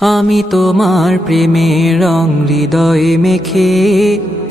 আমি তোমার প্রেমের রং হৃদয়ে মেখে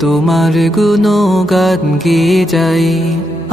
তোমার গুণগান গেয়ে যাই।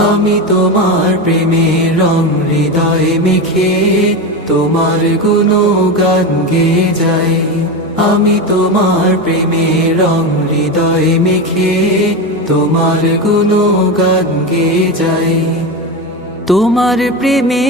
আমি তোমার প্রেমের রং হৃদয়ে মেখে তোমার গুণগান গেয়ে যাই। আমি তোমার প্রেমের রং হৃদয়ে মেখে তোমার গুণগান গেয়ে যাই। তোমার প্রেমে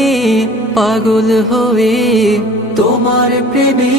পাগল হয়ে, তোমার প্রেমে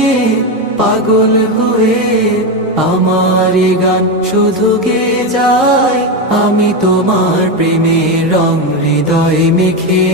পাগল হয়ে আমার গান শুধু গেয়ে যায়। আমি তোমার প্রেমের রং হৃদয়ে মেখে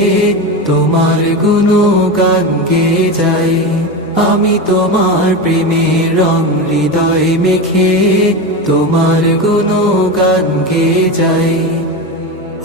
তোমার গুণগান গেয়ে যাই। আমি তোমার প্রেমের রং হৃদয়ে মেখে তোমার গুণগান গেয়ে যাই।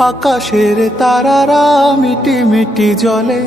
আকাশের তারারা মিটি মিটি জ্বলে,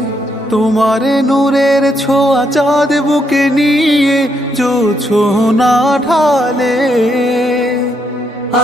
তোমার নূরের ছোঁয়া চাঁদ বুকে নিয়ে জোছনা ঢালে।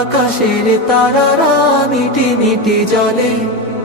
আকাশের তারারা মিটি মিটি জ্বলে,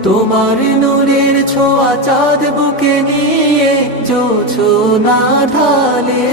তোমার নূরের ছোঁয়া চাঁদ বুকে নিয়ে জোছনা ঢালে।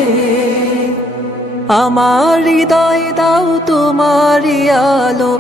আমার হৃদয় দাও তোমারই আলো,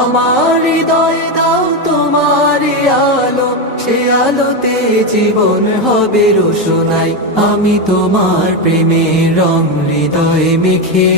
আমার হৃদয় দাও তোমারই আলো, সে আলোতে জীবন হবে রোশনাই। আমি তোমার প্রেমের রং হৃদয়ে মেখে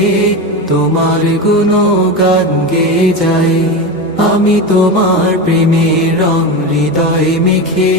তোমার গুণগান গেয়ে যাই। আমি তোমার প্রেমের রং হৃদয়ে মেখে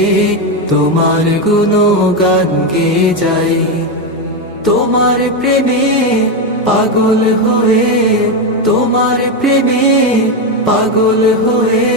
তোমার গুণগান গেয়ে যাই। তোমার প্রেমে পাগল হয়ে, তোমার প্রেমে পাগল হয়ে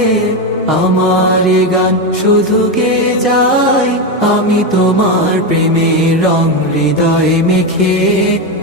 আমার গান শুধু গেয়ে যাই। আমি তোমার প্রেমের রং হৃদয়ে মেখে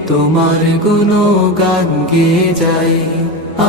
তোমার গুণগান গেয়ে যাই।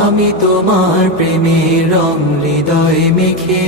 আমি তোমার প্রেমের রং হৃদয়ে মেখে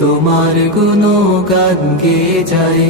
তোমার গুণগান গেয়ে যাই।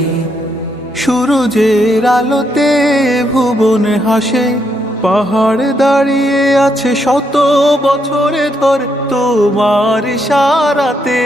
সূরজের আলোতে ভুবন হাসে, পাহাড় দাঁড়িয়ে আছে শত বছরে ধরে তোমার ইশারাতে।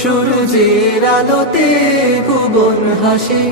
সূরজের আলোতে ভুবন হাসে,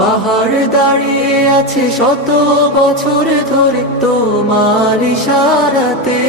পাহাড় দাঁড়িয়ে আছে শত বছর ধরে তোমার ইশারাতে।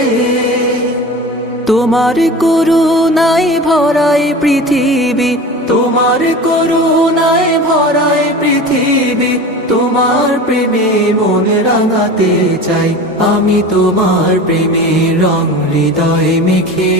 তোমার করুণায় ভরায় পৃথিবী, তোমার করুণায় ভরায় পৃথিবী, তোমার প্রেমে মন রাঙাতে চাই। আমি তোমার প্রেমের রং হৃদয়ে মেখে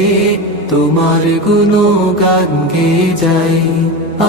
তোমার গুণগান গেয়ে যাই।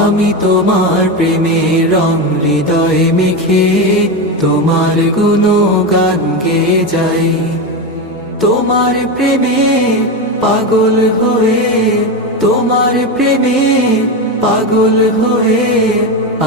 আমি তোমার প্রেমের রং হৃদয়ে মেখে তোমার গুণগান গেয়ে যাই। তোমার প্রেমে পাগল হয়ে, তোমার প্রেমে পাগল হয়ে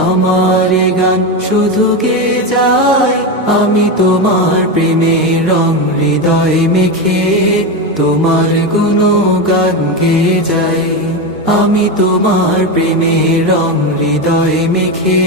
আমার গান শুধু গেয়ে যাই। আমি তোমার প্রেমের রং হৃদয়ে মেখে তোমার গুণগান গেয়ে যাই। আমি তোমার প্রেমের রং হৃদয়ে মেখে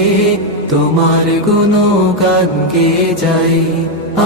তোমার গুণগান গেয়ে যাই।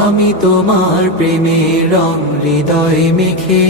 আমি তোমার প্রেমের রং হৃদয়ে মেখে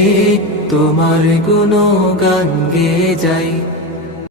তোমার গুণগান গেয়ে যাই।